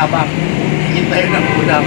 tabang. Hingin tayo ng ulam.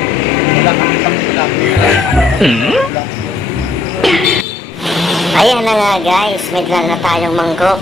Wala kami pang ulam. Ayan na nga guys, may dala na tayong mangkok.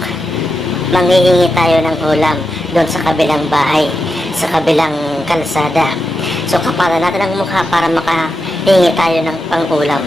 Manghihingi tayo ng ulam doon sa kabilang bahay, sa kabilang kalsada. So kapalan natin ang mukha para makahingi tayo ng pang-ulam.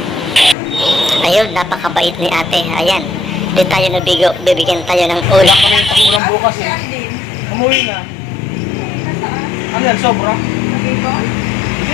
Ayun, napakabait ni ate. Ayan, di tayo nabigo, bibigyan tayo ng ulam. Kami yung pang-ulam bukas eh. Umuwi na. Ano yan, sobra? Hindi,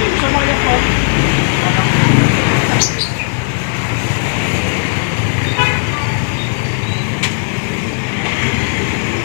gusto mo yan po.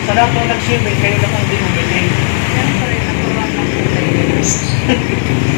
Sa lahat ng nag-swimming, kayo lang ang dinumili.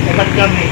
Eh, ba't kami?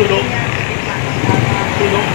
Tulog. Tulog.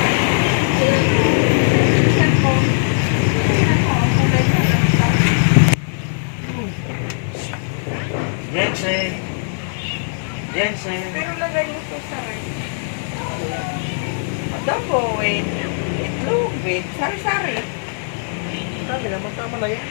Jensen. Jensen. Pero lagay mo to sa rin. Adobo with itlog with sari-sari. Sabi naman, tama na yan.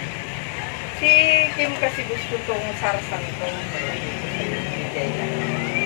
Si Kim kasi gusto tong sarsan to.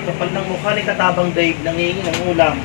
Kapal ng mukha ni Katabang Dave, nangingi ng ulam.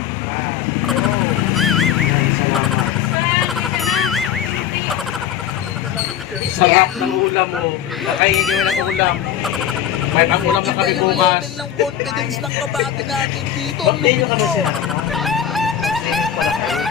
Ay, salamat. Sarap ng ulam mo. Nakahingi kami ng ulam. May pang-ulam na kami bukas. Lang confidence ng kabate natin dito. Ba't di nyo kami sinama? Singit pala kayo.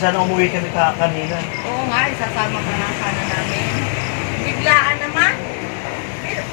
Sana umuwi kami kanina. Oo nga, isasama ka na sana namin. Biglaan naman.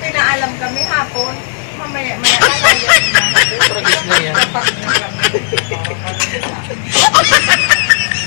Pinaalam kami hapon. Mamaya, manakalayo na. Tragis na yan.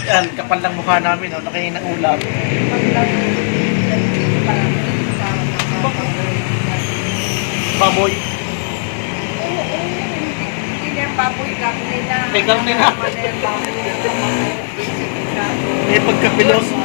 Yan, kapal ng mukha namin, oh, nakahingi ng ulam. Baboy. Hindi na yung baboy karne na. May karne na. May pagkapiloso.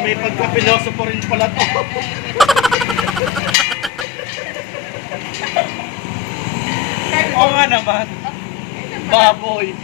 May pagkapiloso po rin pala to. Oo nga naman. Baboy.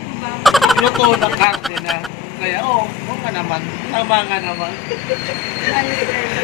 Luto na karne na. Kaya oo nga naman. Tama nga naman.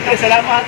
Okay, salamat.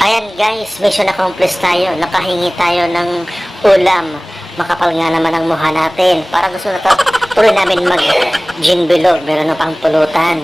Ayan guys, mission accomplished tayo. Nakahingi tayo ng ulam. Makapal nga naman ang mukha natin. Para gusto na to, tuloy namin mag-gin below. Meron na pang pulutan.